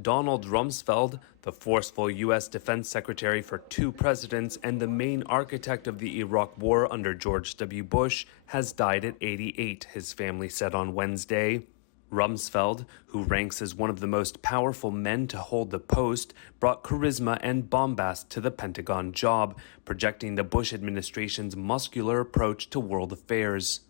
Donald Rumsfeld, the forceful U.S. Defense Secretary for 2 presidents and the main architect of the Iraq War under George W. Bush, has died at 88, his family said on Wednesday. Rumsfeld, who ranks as one of the most powerful men to hold the post, brought charisma and bombast to the Pentagon job, projecting the Bush administration's muscular approach to world affairs.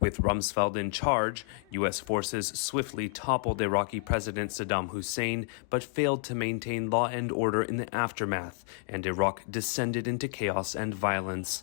With Rumsfeld in charge, U.S. forces swiftly toppled Iraqi President Saddam Hussein, but failed to maintain law and order in the aftermath, and Iraq descended into chaos and violence.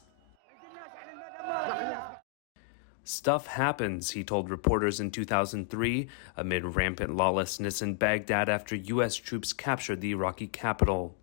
Stuff happens, he told reporters in 2003, amid rampant lawlessness in Baghdad after U.S. troops captured the Iraqi capital.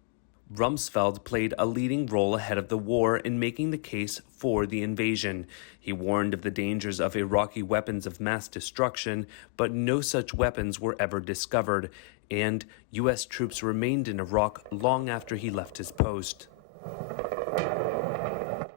Rumsfeld played a leading role ahead of the war in making the case for the invasion. He warned of the dangers of Iraqi weapons of mass destruction, but no such weapons were ever discovered, and U.S. troops remained in Iraq long after he left his post.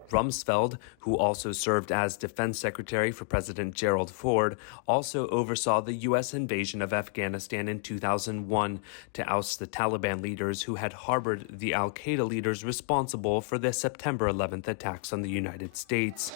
Rumsfeld, who also served as Defense Secretary for President Gerald Ford, also oversaw the U.S. invasion of Afghanistan in 2001 to oust the Taliban leaders who had harbored the al-Qaeda leaders responsible for the September 11th attacks on the United States.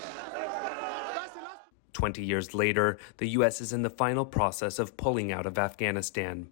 20 years later, the U.S. is in the final process of pulling out of Afghanistan.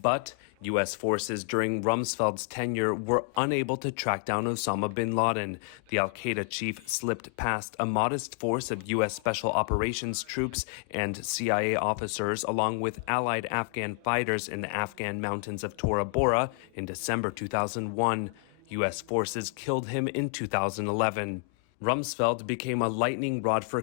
But U.S. forces during Rumsfeld's tenure were unable to track down Osama bin Laden. The al-Qaeda chief slipped past a modest force of U.S. Special Operations troops and CIA officers, along with allied Afghan fighters in the Afghan mountains of Tora Bora in December 2001. U.S. forces killed him in 2011. Rumsfeld became a lightning rod for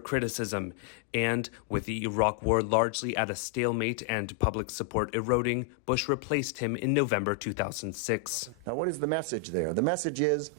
criticism, and with the Iraq War largely at a stalemate and public support eroding, Bush replaced him in November 2006. Now, what is the message there? The message is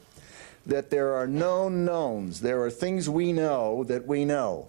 that there are known knowns. There are things we know that we know.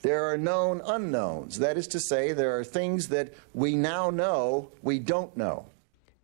There are known unknowns. That is to say, there are things that we now know we don't know.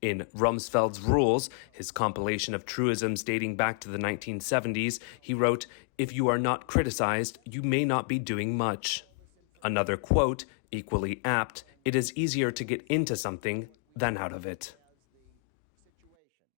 In Rumsfeld's Rules, his compilation of truisms dating back to the 1970s, he wrote, "If you are not criticized, you may not be doing much." Another quote, equally apt, "It is easier to get into something than out of it."